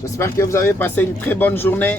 J'espère que vous avez passé une très bonne journée.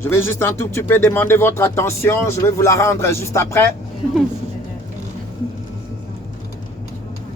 Je vais juste un tout petit peu demander votre attention. Je vais vous la rendre juste après.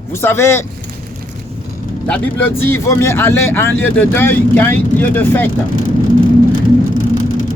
Vous savez, la Bible dit qu'il vaut mieux aller à un lieu de deuil qu'à un lieu de fête.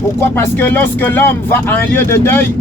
Pourquoi? Parce que lorsque l'homme va à un lieu de deuil,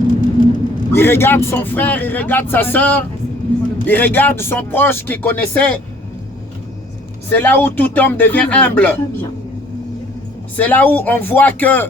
il regarde son frère, il regarde sa soeur, il regarde son proche qu'il connaissait. C'est là où tout homme devient humble. C'est là où on voit que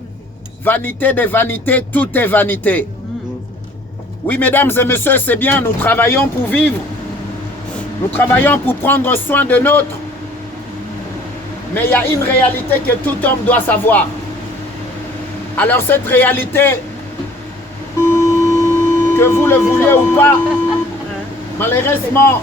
vanité des vanités, tout est vanité. Oui, mesdames et messieurs, c'est bien, nous travaillons pour vivre. Nous travaillons pour prendre soin de nôtres. Mais il y a une réalité que tout homme doit savoir. Alors cette réalité, que vous le vouliez ou pas, malheureusement,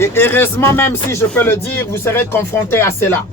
et heureusement même si je peux le dire, vous serez confrontés à cela.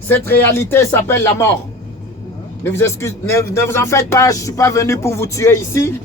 Cette réalité s'appelle la mort. Ne vous en faites pas, je ne suis pas venu pour vous tuer ici.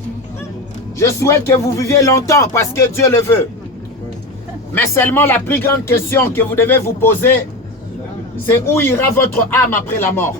Je souhaite que vous viviez longtemps parce que Dieu le veut. Mais seulement la plus grande question que vous devez vous poser, c'est où ira votre âme après la mort.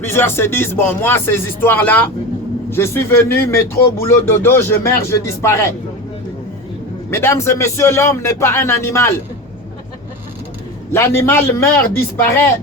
Plusieurs se disent, bon, moi, ces histoires-là, je suis venu, métro, boulot, dodo, je meurs, je disparais. Mesdames et messieurs, l'homme n'est pas un animal. L'animal meurt, disparaît,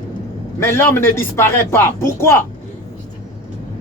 mais l'homme ne disparaît pas. Pourquoi?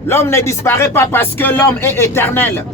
L'homme ne disparaît pas parce que l'homme est éternel.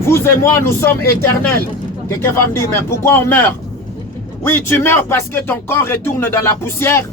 Vous et moi, nous sommes éternels. Quelqu'un va me dire, mais pourquoi on meurt? Oui, tu meurs parce que ton corps retourne dans la poussière,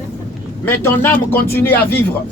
mais ton âme continue à vivre.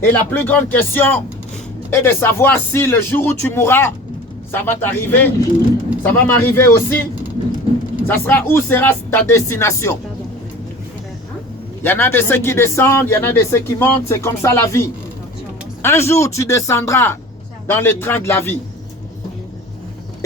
Et la plus grande question est de savoir si le jour où tu mourras, ça va t'arriver, ça va m'arriver aussi, ça sera où sera ta destination. Il y en a de ceux qui descendent, il y en a de ceux qui montent, c'est comme ça la vie. Un jour, tu descendras dans le train de la vie.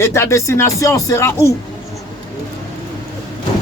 Et ta destination sera où?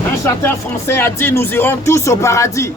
Un chanteur français a dit, nous irons tous au paradis.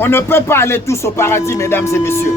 On ne peut pas aller tous au paradis, mesdames et messieurs.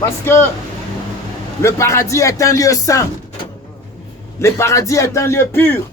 Parce que le paradis est un lieu saint. Le paradis est un lieu pur.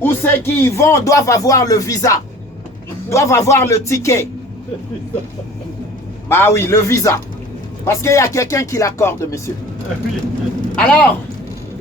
Où ceux qui y vont doivent avoir le visa. Doivent avoir le ticket. Bah oui, le visa. Parce qu'il y a quelqu'un qui l'accorde, monsieur. Alors,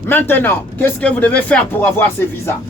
maintenant, qu'est-ce que vous devez faire pour avoir ces visas?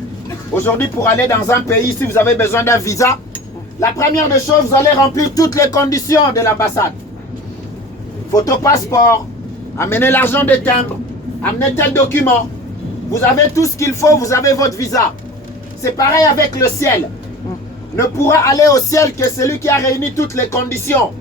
Aujourd'hui, pour aller dans un pays, si vous avez besoin d'un visa, la première des choses, vous allez remplir toutes les conditions de l'ambassade. Photo passeport, amener l'argent de timbre, amener tel document. Vous avez tout ce qu'il faut, vous avez votre visa. C'est pareil avec le ciel. Ne pourra aller au ciel que celui qui a réuni toutes les conditions.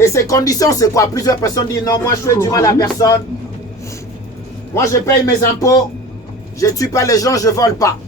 Et ces conditions, c'est quoi? Plusieurs personnes disent non, moi je fais du mal à personne. Moi je paye mes impôts. Je ne tue pas les gens, je ne vole pas.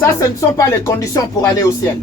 Ça, ce ne sont pas les conditions pour aller au ciel.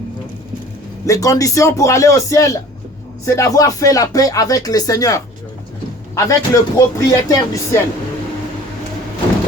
Les conditions pour aller au ciel, c'est d'avoir fait la paix avec le Seigneur, avec le propriétaire du ciel.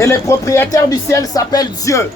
Et le propriétaire du ciel s'appelle Dieu.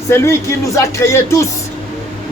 C'est lui qui nous a créés tous,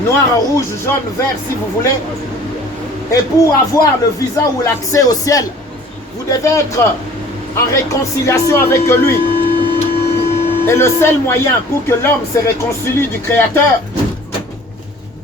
noir, rouge, jaune, vert si vous voulez. Et pour avoir le visa ou l'accès au ciel, vous devez être en réconciliation avec lui. Et le seul moyen pour que l'homme se réconcilie du Créateur,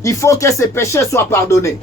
il faut que ses péchés soient pardonnés.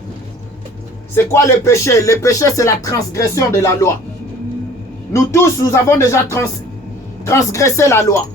C'est quoi le péché? Le péché, c'est la transgression de la loi. Nous tous, nous avons déjà transgressé la loi.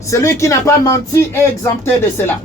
Celui qui n'a pas menti est exempté de cela.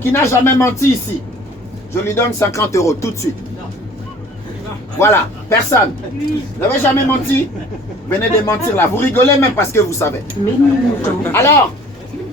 Qui n'a jamais menti ici, je lui donne 50 € tout de suite. Voilà, personne. Vous n'avez jamais menti? Venez de mentir là. Vous rigolez même parce que vous savez. Alors,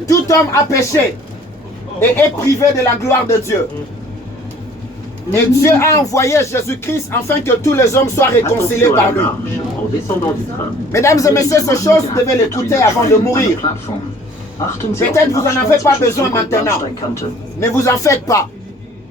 tout homme a péché et est privé de la gloire de Dieu. Et Dieu a envoyé Jésus-Christ afin que tous les hommes soient réconciliés par lui. Mesdames et messieurs, ces choses, vous devez l'écouter avant de mourir. Peut-être vous n'en avez pas besoin maintenant. Ne vous en faites pas.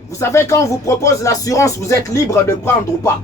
Vous savez, quand on vous propose l'assurance, vous êtes libre de prendre ou pas.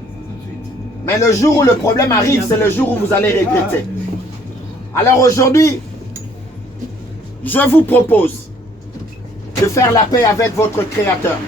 Mais le jour où le problème arrive, c'est le jour où vous allez regretter. Alors aujourd'hui, je vous propose de faire la paix avec votre Créateur.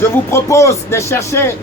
Je vous propose de chercher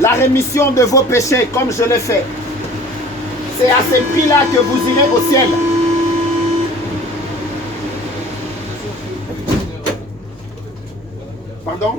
la rémission de vos péchés comme je l'ai fait. C'est à ces prix-là que vous irez au ciel. Pardon?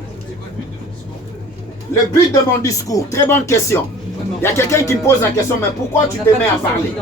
Le but de mon discours, très bonne question. Il y a quelqu'un qui me pose la question, mais pourquoi tu te mets à parler?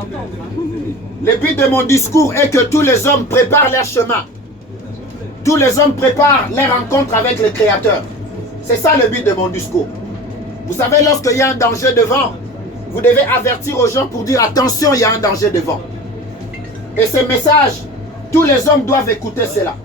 Le but de mon discours est que tous les hommes préparent leur chemin. Tous les hommes préparent leur rencontre avec le Créateur. C'est ça le but de mon discours. Vous savez, lorsqu'il y a un danger devant, vous devez avertir aux gens pour dire attention, il y a un danger devant. Et ce message, tous les hommes doivent écouter cela.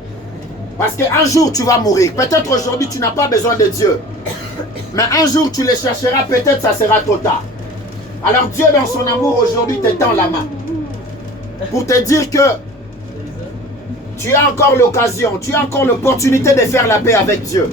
Parce qu'un jour, tu vas mourir. Peut-être aujourd'hui, tu n'as pas besoin de Dieu. Mais un jour, tu les chercheras, peut-être ça sera trop tard. Alors Dieu, dans son amour, aujourd'hui, te tend la main. Pour te dire que tu as encore l'occasion, tu as encore l'opportunité de faire la paix avec Dieu.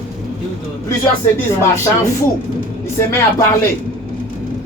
Plusieurs se disent, bah, c'est un fou. Il se met à parler.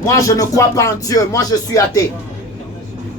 Moi, je ne crois pas en Dieu. Moi, je suis athée.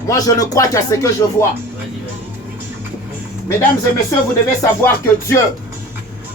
Moi, je ne crois qu'à ce que je vois. Mesdames et messieurs, vous devez savoir que Dieu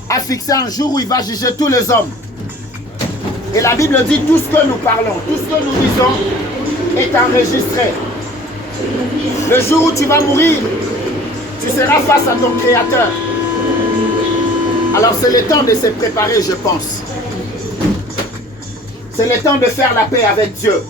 a fixé un jour où il va juger tous les hommes. Et la Bible dit tout ce que nous parlons, tout ce que nous disons est enregistré. Le jour où tu vas mourir, tu seras face à ton Créateur. Alors c'est le temps de se préparer, je pense. C'est le temps de faire la paix avec Dieu.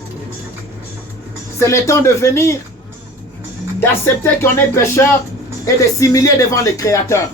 C'est le temps de venir, d'accepter qu'on est pécheur et de s'humilier devant le Créateur.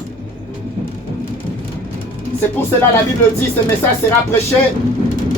C'est pour cela la Bible dit ce message sera prêché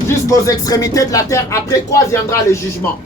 jusqu'aux extrémités de la terre, après quoi viendra le jugement.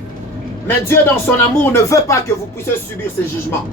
Mais Dieu dans son amour ne veut pas que vous puissiez subir ce jugement.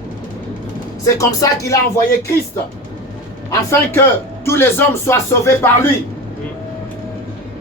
C'est comme ça qu'il a envoyé Christ, afin que tous les hommes soient sauvés par lui.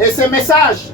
Et ce message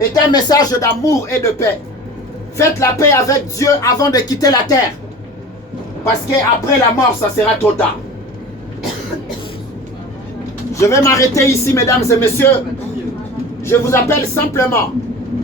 est un message d'amour et de paix. Faites la paix avec Dieu avant de quitter la terre. Parce qu'après la mort, ça sera trop tard. Je vais m'arrêter ici, mesdames et messieurs. Je vous appelle simplement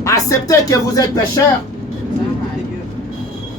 à accepter que vous êtes pécheurs,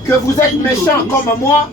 que vous êtes méchants comme moi,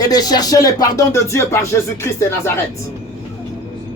et de chercher le pardon de Dieu par Jésus-Christ de Nazareth.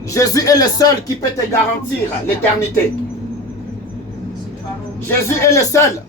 Jésus est le seul qui peut te garantir l'éternité. Jésus est le seul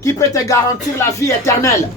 qui peut te garantir la vie éternelle.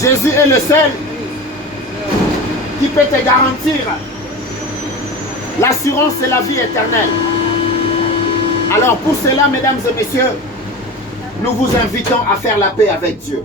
Jésus est le seul qui peut te garantir l'assurance et la vie éternelle. Alors pour cela, mesdames et messieurs, nous vous invitons à faire la paix avec Dieu.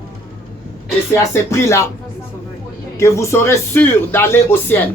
Et c'est à ce prix-là que vous serez sûrs d'aller au ciel.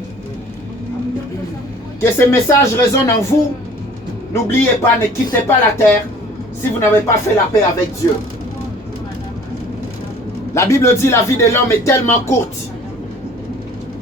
Que ce message résonne en vous. N'oubliez pas, ne quittez pas la terre si vous n'avez pas fait la paix avec Dieu. La Bible dit la vie de l'homme est tellement courte.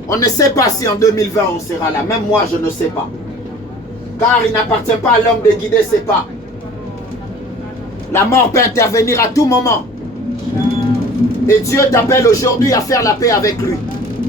On ne sait pas si en 2020 on sera là. Même moi, je ne sais pas. Car il n'appartient pas à l'homme de guider ses pas. La mort peut intervenir à tout moment. Et Dieu t'appelle aujourd'hui à faire la paix avec lui.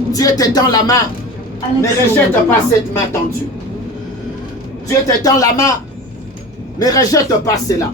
Dieu te tend la main. Ne rejette pas cette main tendue. Dieu te tend la main. Ne rejette pas cela.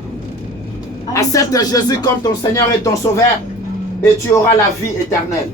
Accepte Jésus comme ton Seigneur et ton Sauveur. Et tu auras la vie éternelle.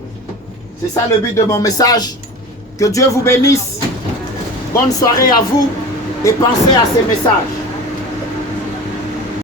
C'est ça le but de mon message. Que Dieu vous bénisse. Bonne soirée à vous. Et pensez à ces messages.